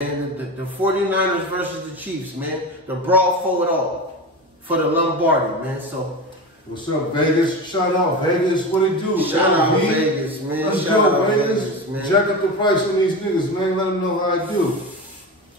Man, the 49ers versus the Chiefs, man. The brawl for it all. For the Lombardi, man. So what's up, Vegas? Shout out Vegas. What it do? Shout out Vegas, man. Let's Shout go, out Vegas. man. Jack up the price on these niggas, man. Let them know how I do.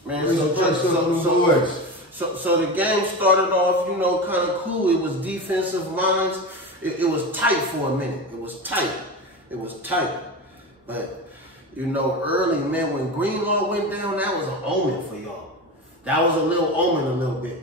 Man, so the game started off, you know, kind of cool. It was defensive lines. It was tight for a minute. It was tight. But, you know, early, man, when Greenlaw went down, that was an omen for y'all. That was a little omen a little bit.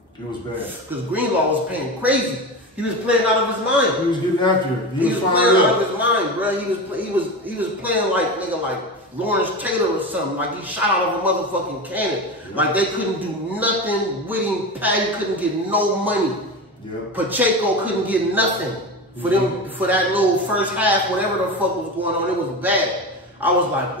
It was bad. Because Greenlaw was playing crazy. He was playing out of his mind. He was getting after it. He was playing out of his mind, bro. He was playing like nigga like Lawrence Taylor or something. Like he shot out of a motherfucking cannon. Like they couldn't do nothing with him. Patty couldn't get no money. Yeah. Pacheco couldn't get nothing for them for that little first half. Whatever the fuck was going on, it was bad. I was like,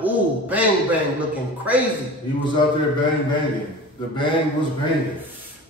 ooh, bang bang, looking crazy. He was out there bang banging. The bang was banging.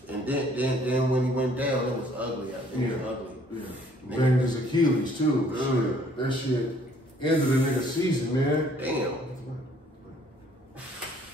And then when he went down, it was ugly. I think it was ugly. Yeah. Banged his Achilles too. Shit. That shit ended the nigga season, man. Damn.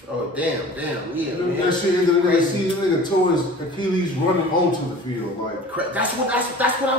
Oh damn, yeah. Man. That shit ended the nigga season. Nigga tore his Achilles running onto the field. Like that's what I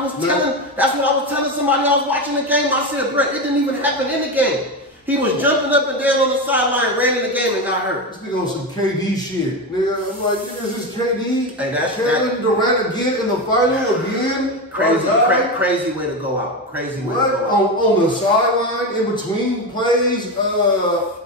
was telling. That's what I was telling somebody I was watching the game. I said, bro, it didn't even happen in the game. He was jumping up and down on the sideline, ran in the game, and got hurt. This nigga on some KD shit. Nigga, I'm like, is this KD? Hey, that's Kevin Durant again in the final again? Crazy way to go out. Crazy way to go out. On the sideline, in between plays, out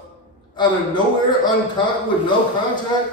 of nowhere, with no contact.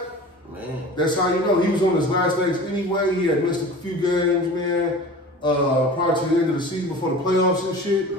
Man. That's how you know he was on his last legs anyway. He had missed a few games, man. Prior to the end of the season, before the playoffs and shit.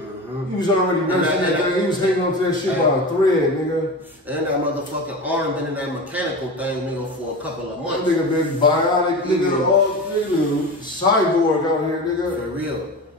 He was already nursing that thing. He was hanging on to that shit by a thread, nigga. And that motherfucking arm been in that mechanical thing, nigga, for a couple of months. That nigga been bionic, nigga. Oh, nigga, cyborg out here, nigga.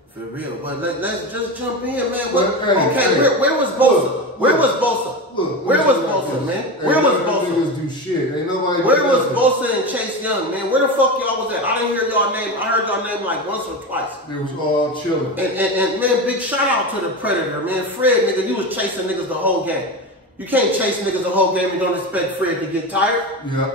For real. But let's just jump in, man. Where was Bosa? Where was Bosa? Where was Bosa, man? Where was Bosa? Niggas do shit. Ain't nobody. Where was Bosa and Chase Young, man? Where the fuck y'all was at? I didn't hear y'all name. I heard y'all name like once or twice. It was all chilling. And man, big shout out to the Predator, man. Fred, nigga, you was chasing niggas the whole game. You can't chase niggas the whole game and don't expect Fred to get tired. Yeah.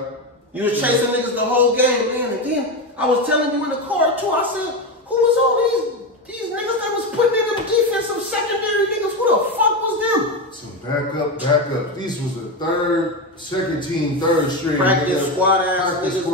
You was chasing niggas the whole game, man. And then I was telling you in the car too. I said, who was all these niggas that was putting in them defensive secondary niggas? Who the fuck was them? Some backup. These was the second team, third string. Practice squad ass niggas,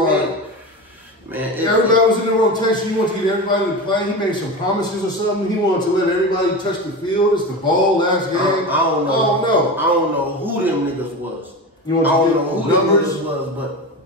man. Everybody was in the rotation. He wanted to get everybody to play. He made some promises or something. He wanted to let everybody touch the field. It's the ball last game. I don't know who them niggas was. I don't know who them niggas was, but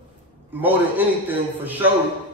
more than anything, for sure,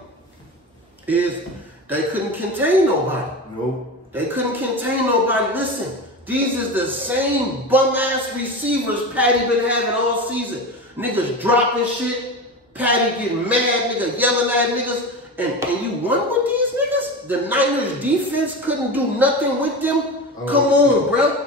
is they couldn't contain nobody. Nope. They couldn't contain nobody. Listen, these is the same bum-ass receivers Patty been having all season. Niggas dropping shit. Patty getting mad, nigga yelling at niggas. And you won with these niggas? The Niners defense couldn't do nothing with them? Come on, bro.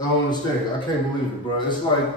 I don't understand. I can't believe it, bro. It's like,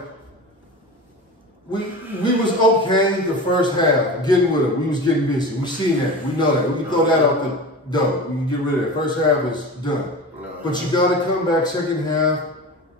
we was okay the first half, getting with it. We was getting busy. We seen that. We know that. We can throw that out the door. We can get rid of that. First half is done. But you got to come back second half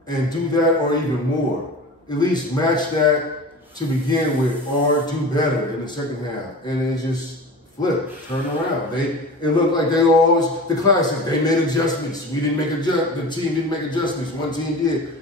and do that or even more. At least match that to begin with or do better in the second half. And it just flipped, turned around. It looked like they were always the classic. They made adjustments. We didn't make adjustments. The team didn't make adjustments. One team did.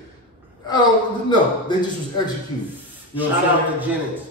I don't know. They just was executing. You know Shout out to Jennings.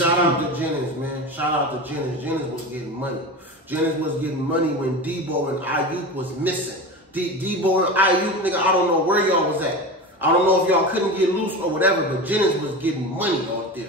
Shout out to Jennings, man. Shout out to Jennings. Jennings was getting money. Jennings was getting money when Debo and Ayuk was missing. Debo and Ayuk, nigga, I don't know where y'all was at. I don't know if y'all couldn't get loose or whatever, but Jennings was getting money out there.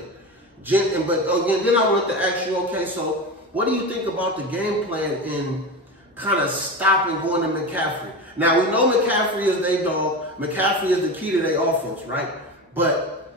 But again, then I wanted to ask you, okay, so what do you think about the game plan in kind of stopping going to McCaffrey? Now, we know McCaffrey is their dog. McCaffrey is the key to their offense, right? But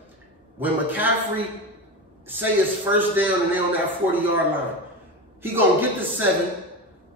when McCaffrey, say it's first down and they're on that 40-yard line, he gonna get the 7,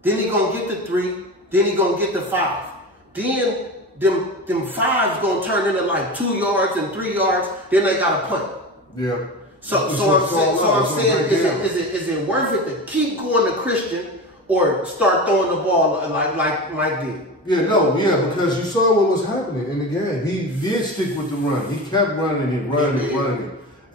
then he gonna get the 3, then he gonna get the 5. Then them 5's gonna turn into like 2 yards and 3 yards, then they gotta punt. Yeah. So I'm saying, is it worth it to keep going to Christian or start throwing the ball like Mike did? Because you saw what was happening in the game. He did stick with the run. He kept running it.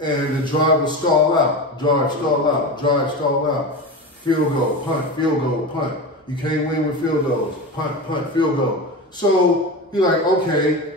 and the drive would stall out. Drive, stall out. Drive, stall out. Field goal, punt, field goal, punt. You can't win with field goals. Punt, punt, field goal. So he's like, okay,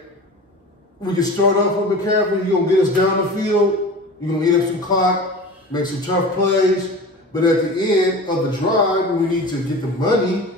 we can start off with McCaffrey. You're going to get us down the field. You're going to eat up some clock, make some tough plays. But at the end of the drive, when we need to get the money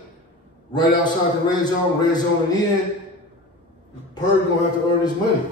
right outside the red zone and in, Purdy going to have to earn his money.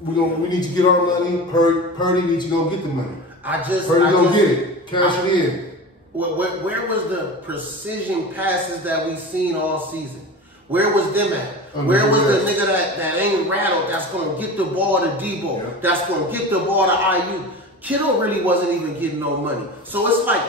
We need to get our money. Purdy needs to go get the money. Purdy go get it. Cash it in. Where was the precision passes that we seen all season? Where was them at? Where was the nigga that ain't rattled, that's going to get the ball to Debo, that's going to get the ball to IU? Kittle really wasn't even getting no money. So it's like,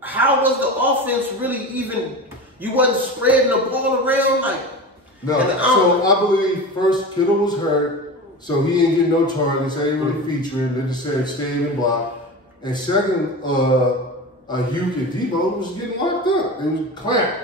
how was the offense really even, you wasn't spreading the ball around? Like, no, so I believe first Kittle was hurt, so he ain't getting no targets, ain't really featuring. They just said stay in the block. And second, Ayuk and Debo was getting locked up. It was clamp,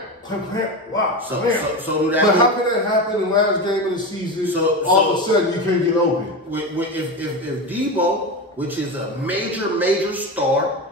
wow. So do that. But how can that happen in the last game of the season? All of a sudden you can't get open. If Debo, which is a major star,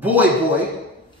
boy,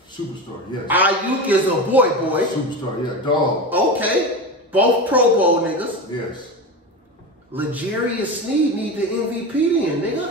superstar, yes. Ayuk is a boy, superstar, yeah, dog. Okay, both Pro Bowl niggas. Yes. L'Jarius Sneed need the MVP then, nigga.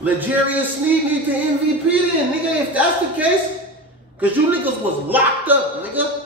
L'Jarius Sneed need the MVP then, nigga. If that's the case, because you niggas was locked up, nigga.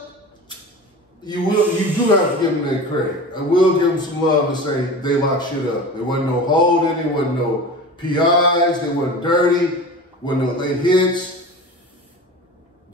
You do have to give them that credit. I will give them some love to say they locked shit up. There wasn't no holding, there wasn't no PIs, they wasn't dirty, wasn't no late hits.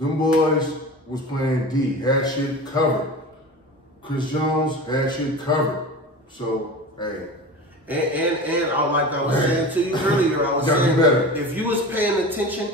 Them boys was playing D, had shit covered. Chris Jones had shit covered. So, hey. And like I was saying to you earlier, I was saying, if you was paying attention,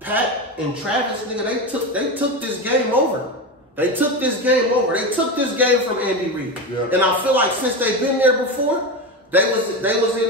Pat and Travis, nigga, they took this game over. They took this game over. They took this game from Andy Reid. Yeah. And I feel like since they've been there before, they was in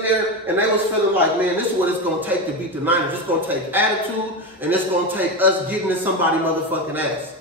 there and they was feeling like, man, this is what it's gonna take to beat the Niners. It's gonna take attitude and it's gonna take us getting in somebody motherfucking ass.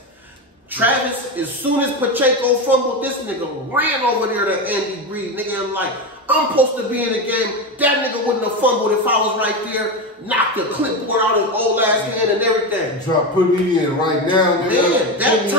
Travis, as soon as Pacheco fumbled, this nigga ran over there to Andy Reid. Nigga, I'm like, I'm supposed to be in the game. That nigga wouldn't have fumbled if I was right there. Knocked the clipboard out his old ass hand and everything. Put me in right now. Man, that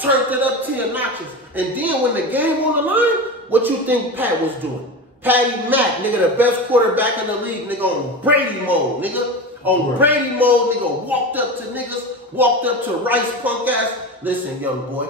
turned it up 10 notches. And then when the game on the line, what you think Pat was doing? Patty Mack, nigga, the best quarterback in the league, nigga, on Brady mode, nigga. On Brady mode, nigga, walked up to niggas, walked up to Rice punk ass. Listen, young boy,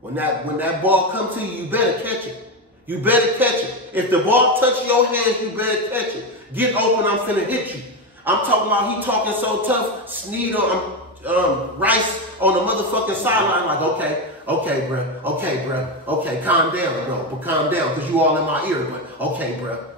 when that ball come to you, you better catch it. You better catch it. If the ball touch your hands, you better catch it. Get open, I'm finna hit you. I'm talking about he talking so tough, Sneed on Rice on the motherfucking sideline, like, okay, bruh, okay, calm down, bro, but calm down, because you all in my ear, but okay, bruh.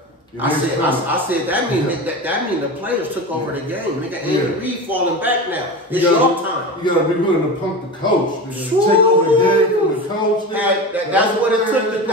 I said that mean the players took over the game. Nigga, Andy Reid falling back now. It's your time. You gotta be willing to punk the coach. Take over the game from the coach. That's what it took.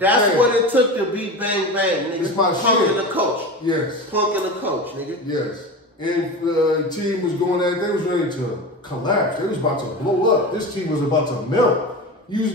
That's what it took to beat Bang Bang, nigga. It's my punking the coach. Yes. Punking the coach, nigga. Yes. And the team was going at it. They was ready to collapse. They was about to blow up. This team was about to melt. They was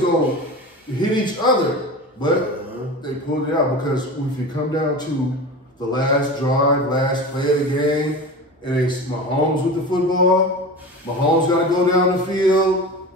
going to hit each other. But they pulled it out because if you come down to the last drive, last play of the game, and it's Mahomes with the football, Mahomes got to go down the field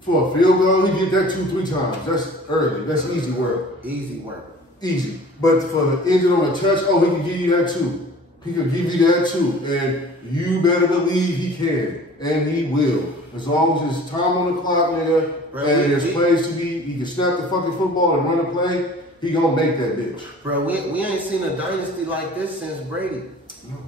for a field goal. He get that 2-3 times. That's early. That's easy work. Easy work. Easy. But for the end on the touch, he can give you that too. He can give you that too. And you better believe he can. And he will. As long as there's time on the clock, nigga, and there's plays to be, he can snap the fucking football and run a play, he gonna make that bitch. Bro, we ain't seen a dynasty like this since Brady. No.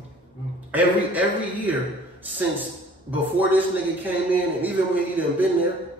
Every year since before this nigga came in, and even when he done been there,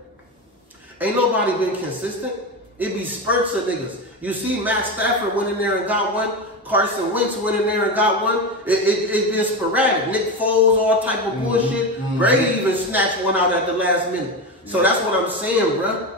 ain't nobody been consistent. It be spurts of niggas. You see Matt Stafford went in there and got one. Carson Wentz went in there and got one. It been sporadic. Nick Foles, all type of bullshit. Brady even snatched one out at the last minute. So that's what I'm saying, bro.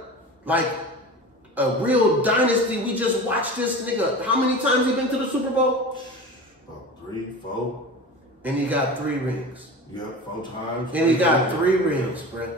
Like, a real dynasty, we just watched this nigga. How many times he been to the Super Bowl? About 3, 4. And he got 3 rings. Yep, 4 times. And he got 3 rings, bro.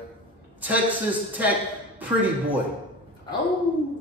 Texas Tech pretty boy. Oh.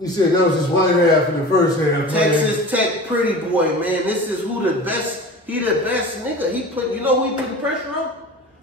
He said that was his white half in the first half. Texas Tech pretty boy, man. This is who the best. He the best nigga. He put. You know who he putting pressure on?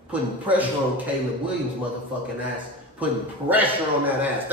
Putting pressure on Caleb Williams' motherfucking ass. Putting pressure on that ass.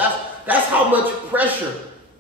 That's how much pressure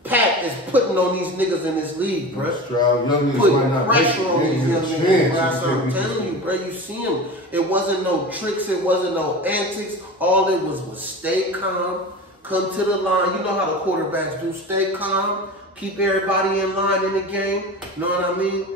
Pat is putting on these niggas in this league, bro. Putting pressure on these young niggas, bro. That's what I'm telling you, bro. You see him. It wasn't no tricks. It wasn't no antics. All it was stay calm. Come to the line. You know how the quarterbacks do. Stay calm. Keep everybody in line in the game. You know what I mean?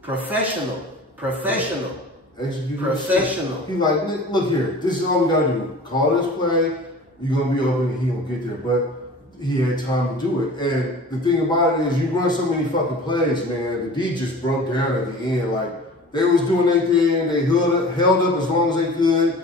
Professional. Professional. He like, look here. This is all we gotta do. Call this play. You're gonna be open and he gonna get there. But he had time to do it. And the thing about it is you run so many fucking plays, man. The D just broke down at the end. Like, they was doing their thing. They held up as long as they could.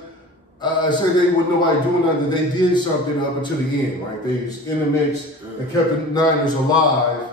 I said they wasn't nobody doing nothing. They did something up until the end. Like, they was in the mix and kept the Niners alive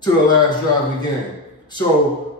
to the last drive of the game. So,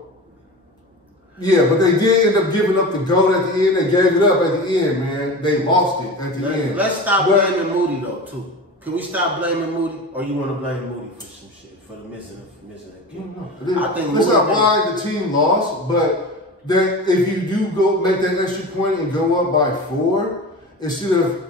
yeah, but they did end up giving up the goal at the end. They gave it up at the end, man. They lost it at the end. Let's stop blaming Moody, though, too. Can we stop blaming Moody? Or you want to blame Moody for some shit, for the missing that game? No. I think that's not why the team lost, but that if you do go make that extra point and go up by 4, instead of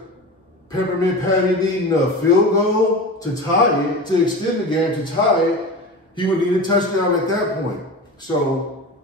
Peppermint Patty needing a field goal to tie it, to extend the game, to tie it, he would need a touchdown at that point. So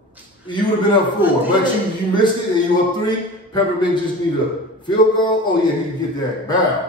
you would have been up 4, but you missed it and you up 3. Peppermint just need a field goal. Oh yeah, he can get that. Bow.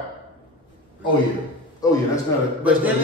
Oh yeah, that's not a. But then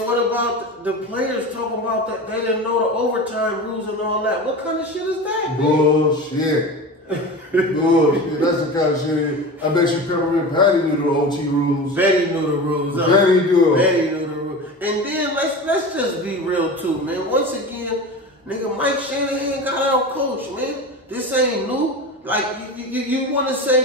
what about the players talking about that they didn't know the overtime rules and all that? What kind of shit is that? Bullshit. Bullshit. That's the kind of shit. I bet you Peppermint Patty knew the OT rules. Betty knew the rules. Betty knew the rules. And then let's just be real too, man. Once again, nigga, Mike Shanahan got out coach, man. This ain't new. Like you want to say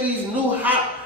these new hot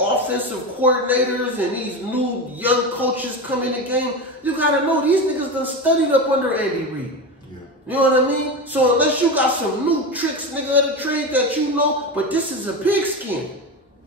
offensive coordinators and these new young coaches come in the game, you gotta know these niggas done studied up under Andy Reid. Yeah. You know what I mean? So unless you got some new tricks, nigga, of the trade that you know, but this is a pigskin.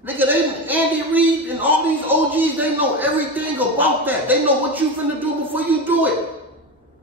Nigga, Andy Reid and all these OGs, they know everything about that. They know what you finna do before you do it.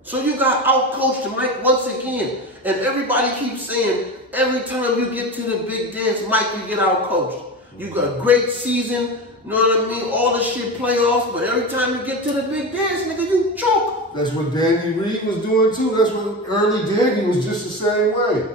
So you got out-coached Mike once again. And everybody keeps saying, every time you get to the big dance, Mike, you get out-coached. You got a great season, you know what I mean? All the shit playoffs, but every time you get to the big dance, nigga, you choke. That's what Danny Reid was doing too. That's what early Danny was just the same way.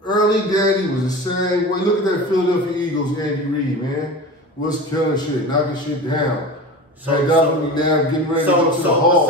Early Danny was the same way. Look at that Philadelphia Eagles, Andy Reid, man. Was killing shit, knocking shit down. So getting ready to go to the hall.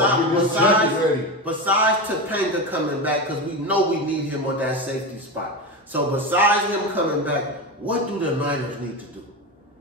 Besides Topanga coming back, because we know we need him on that safety spot. So besides him coming back, what do the Niners need to do?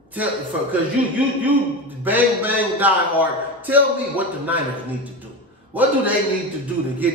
Because you bang bang die hard. Tell me what the Niners need to do. What do they need to do to get?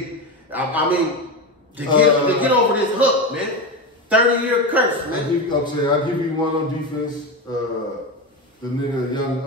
To get over this hook, man. 30-year curse, man. I'll give you one on defense. The nigga young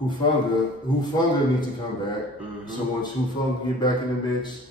Hufanga needs to come back. So once Hufanga get back in the mix,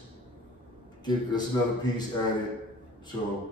that's another piece added. So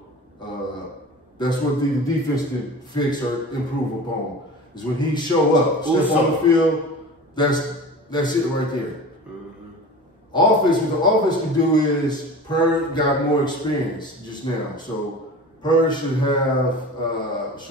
that's what the defense can fix or improve upon. Is when he show up, step on the field, that's it right there. Offense, what the offense can do is Purr got more experience just now. So Purr should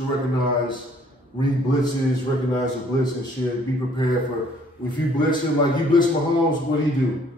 recognize read blitzes, recognize the blitz and shit, be prepared for if you blitz him like you blitz Mahomes, what he do?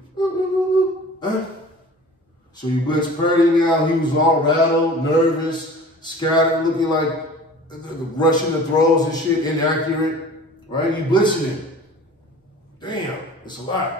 So you blitz Purdy now, he was all rattled, nervous, scattered, looking like rushing the throws and shit, inaccurate, right? You blitzing him. Damn, it's a lot.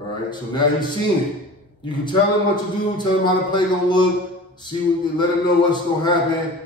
All right, so now he's seen it. You can tell him what to do, tell him how the play gonna look, let him know what's gonna happen,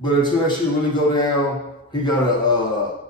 but until that shit really go down, he gotta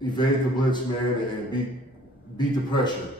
evade the blitz, man, and beat the pressure.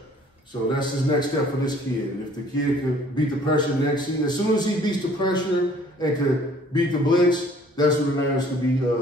So that's his next step for this kid. If the kid could beat the pressure next season, as soon as he beats the pressure and could beat the blitz, that's when the Niners could be a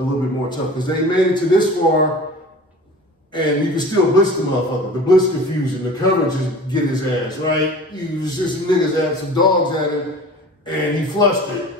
little bit more tough. Because they made it to this far, and you can still blitz the motherfucker. The blitz confusion, the coverage just get his ass, right? You was just some niggas at some dogs at him, and he flushed it.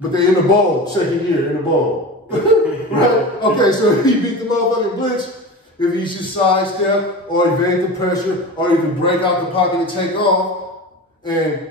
But they in the bowl, second year in the bowl. Right? Okay, so he beat the motherfucking blitz. If he should sidestep or evade the pressure or even break out the pocket and take off and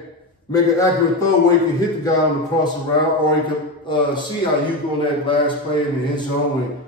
make an accurate throw where he can hit the guy on the crossing route, or he can see how you go on that last play in the end zone when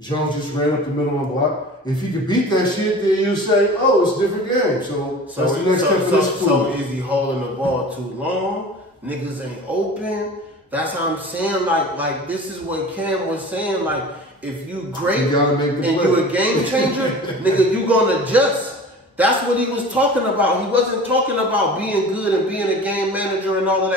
Jones just ran up the middle of the block. If he could beat that shit, then you say, oh, it's a different game. So that's the next step for this school. So is he holding the ball too long? Niggas ain't open. That's how I'm saying. Like this is what Cam was saying. Like, if you great and you a game changer, nigga, you gonna adjust. That's what he was talking about. He wasn't talking about being good and being a game manager and all of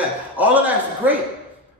that. All of that's great.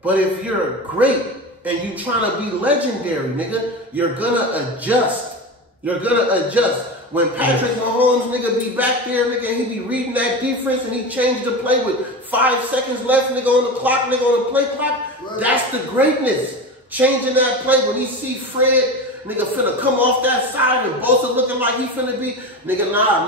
But if you're great and you trying to be legendary, nigga, you're gonna adjust. You're gonna adjust. When Patrick Mahomes, nigga, be back there, nigga, he be reading that defense and he changed the play with 5 seconds left, nigga, on the clock, nigga, on the play clock. That's the greatness. Changing that play when he see Fred, nigga, finna come off that side and Bosa looking like he finna be, nigga, nah,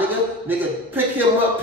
nigga, pick him up.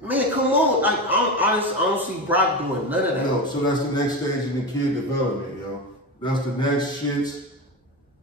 Man, come on. Like, I don't see Brock doing none of that. No, so that's the next stage in the kid development, yo. That's the next shit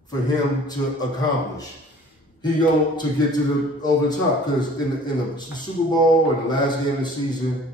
for him to accomplish. He going to get to the over the top, because in the Super Bowl or the last game of the season,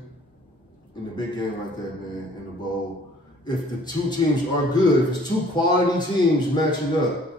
in the big game like that, man, in the bowl, if the two teams are good, if it's two quality teams matching up,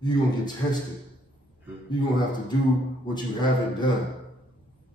you're going to get tested. You're going to have to do what you haven't done.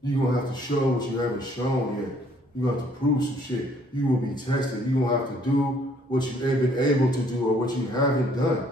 You're going to have to show what you haven't shown yet. You're going to have to prove some shit. You will be tested. You're going to have to do what you've been able to do or what you haven't done.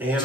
And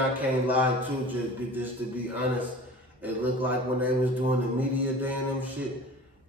I can't lie too, just to be honest, it looked like when they was doing the media day and them shit,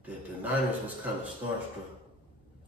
that the Niners was kind of starstruck.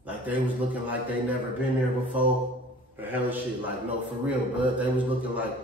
Like they was looking like they never been there before. Or hella shit, like no, for real, bud. They was looking like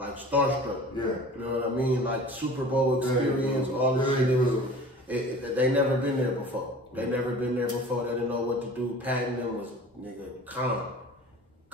starstruck. Yeah. You know what I mean? Like Super Bowl experience, all this shit. They never been there before. They never been there before. They didn't know what to do. Patting them was, nigga, calm.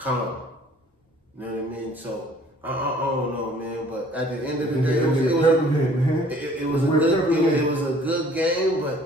You know what I mean? So I don't know, man. But at the end of the day, it was a good game. But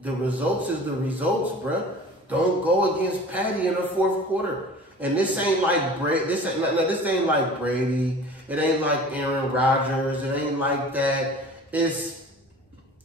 the results is the results, bruh. Don't go against Patty in the fourth quarter. And this ain't like Brady. This ain't like Brady. It ain't like Aaron Rodgers. It ain't like that. It's,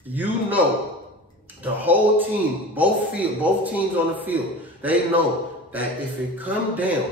the whole team, both teams on the field, they know that if it come down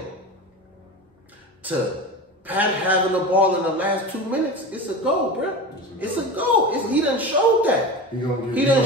to Pat having the ball in the last 2 minutes, it's a go, bro. It's a go. He done showed that. He done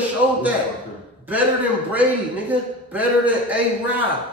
showed that. Better than Brady, nigga. Better than A-Rod.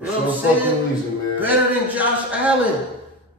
You know what I'm saying? Better than Josh Allen.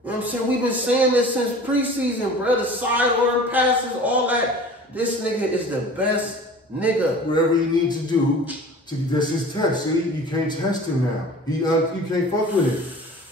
You know what I'm saying? We've been saying this since preseason, bro. The sidearm passes, all that. This nigga is the best nigga. Whatever he needs to do, that's his test. See, you can't test him now. You can't fuck with it.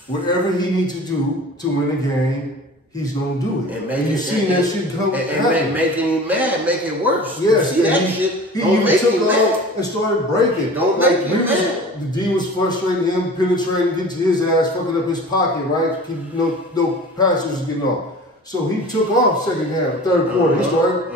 Whatever he needs to do to win a game, he's gonna do it. And you see that shit come and making him mad, make it worse. Yes, you see that shit. He even took off and started breaking. Don't make him mad. The D was frustrating him, penetrating, getting to his ass, fucking up his pocket, right? No passers getting off. So he took off second half, third quarter. He started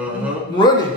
running.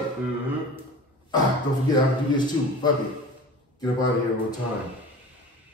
Don't forget, I can do this too. Fuck it. Get up out of here one time.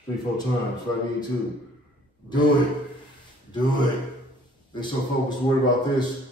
3-4 times if I need to. Do it. They so focused, worried about this,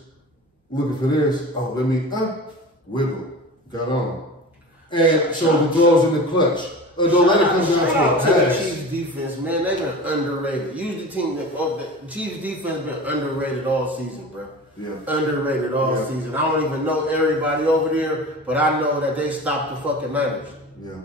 looking for this. Oh, let me wiggle. Got on. And so the throws in the clutch. Don't let it come down to a pass. The Chiefs defense, man, they've been underrated. Usually the Chiefs defense been underrated all season, bro. Yeah. Underrated all season. I don't even know everybody over there, but I know that they stopped the fucking Niners. Yeah.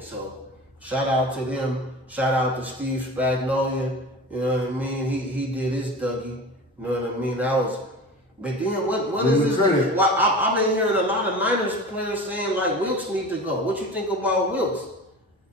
So shout out to them. Shout out to Steve Spagnuolo. You know what I mean? He did his Dougie. You know what I mean? But then what is this? I've been hearing a lot of Niners players saying like Wilkes need to go. What you think about Wilkes?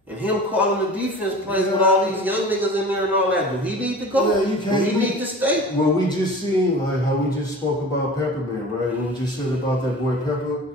And him calling the defense plays with all these young niggas in there and all that. Do he need to go? Yeah, you can't. Do he need to stay? Well, we just seen like how we just spoke about Pepperman, right? When we just said about that boy Pepper.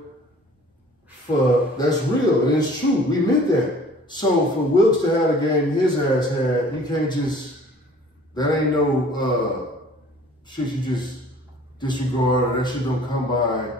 That's real and it's true. We meant that. So for Wilkes to have a game his ass had, you can't just, that ain't no shit you just disregard or that shit don't come by,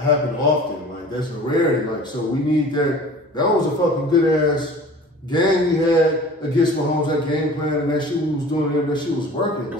happen often. Like that's a rarity. Like, so we need that that was a fucking good ass game we had against Mahomes. That game plan and that shit we was doing there, that shit was working.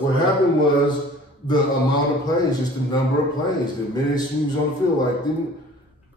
What happened was the amount of plays, just the number of plays, the minutes we was on the field, like didn't.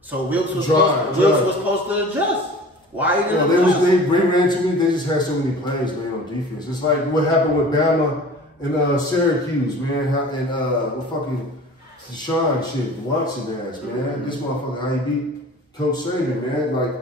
So Wilkes was supposed to adjust. Why he didn't adjust? They ran to me. They just had so many plays, man, on defense. It's like what happened with Bama and Syracuse, man, and what fucking Deshaun shit, Watson ass, man. This motherfucker, how he beat Coach Saban, man. Like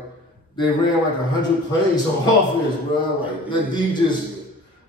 they ran like 100 plays on offense, bro. Like that D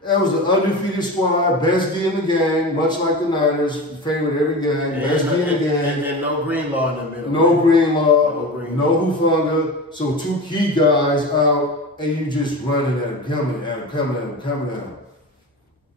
that was the undefeated squad, best D in the game, much like the Niners, favorite every game, best D in the game. And no Greenlaw in the middle. No Greenlaw, no Hufanga. So 2 key guys out, and you just running at him, coming at him.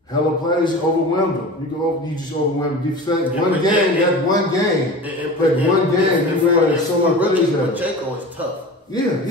Hella plays, overwhelmed them. You just overwhelmed them. That one game, you ran so much plays at him. Pacheco is tough. Yeah.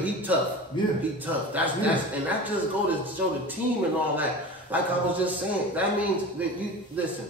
He tough. Yeah. He tough. And that just go to show the team and all that. Like I was just saying, that means that you listen,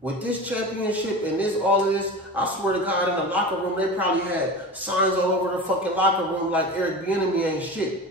with this championship and all of this, I swear to God, in the locker room, they probably had signs all over the fucking locker room like Eric Bieniemy ain't shit.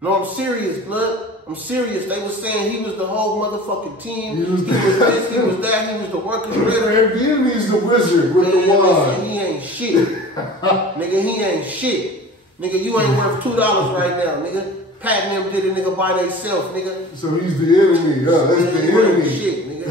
No, I'm serious, blood. I'm serious. They was saying he was the whole motherfucking team. He was this, he was that, he was the working rhythm. Eric Bieniemy's the wizard with the wand. He ain't shit. Nigga, he ain't shit. Nigga, you ain't worth $2 right now, nigga. Pat and them did it, nigga, by themselves, nigga. So he's the enemy, that's the enemy. Shit, nigga.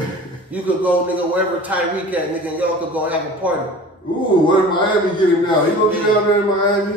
You could go, nigga, wherever Tyreek at, nigga, and y'all could go have a party. Ooh, what did Miami get him now? He gonna get out there in Miami?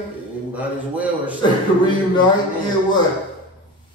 Might as well or something. Reunite? Yeah, what?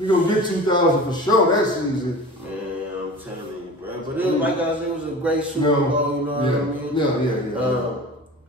We gonna get 2,000 for sure that season. Man, I'm telling you, bro. But it was, like I said, it was a great Super Bowl, you know what I mean?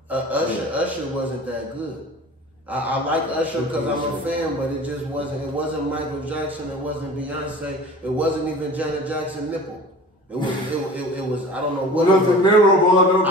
Yeah. Usher wasn't that good. I like Usher because I'm a fan, but it just wasn't. It wasn't Michael Jackson. It wasn't Beyonce. It wasn't even Janet Jackson nipple. It was. I don't know what. Nothing memorable.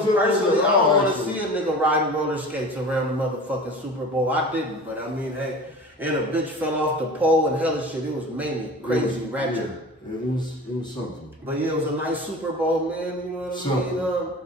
Personally, I don't want to see a nigga riding roller skates around the motherfucking Super Bowl. I didn't, but I mean, hey, and a bitch fell off the pole and hella shit. It was mainly crazy, ratchet. Yeah, it was something. But yeah, it was a nice Super Bowl, man. You know what I mean?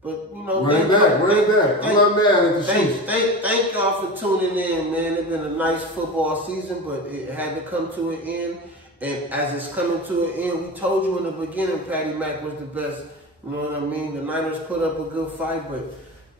But you know, run it back. I'm not mad at the Chiefs. Thank y'all for tuning in, man. It's been a nice football season, but it had to come to an end. And as it's coming to an end, we told you in the beginning Patty Mac was the best. You know what I mean? The Niners put up a good fight, but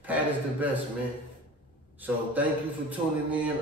Pat is the best, man. So thank you for tuning in.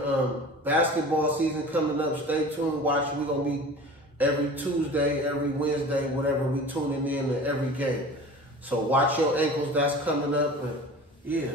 Basketball season coming up. Stay tuned. Watch. We're gonna be every Tuesday, every Wednesday, whatever we tuning in to every game. So watch your ankles, that's coming up. But yeah.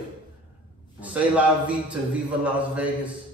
Say la vie to Viva Las Vegas.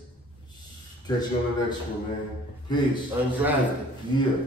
Catch you on the next one, man. Peace. Undrafted. Yeah.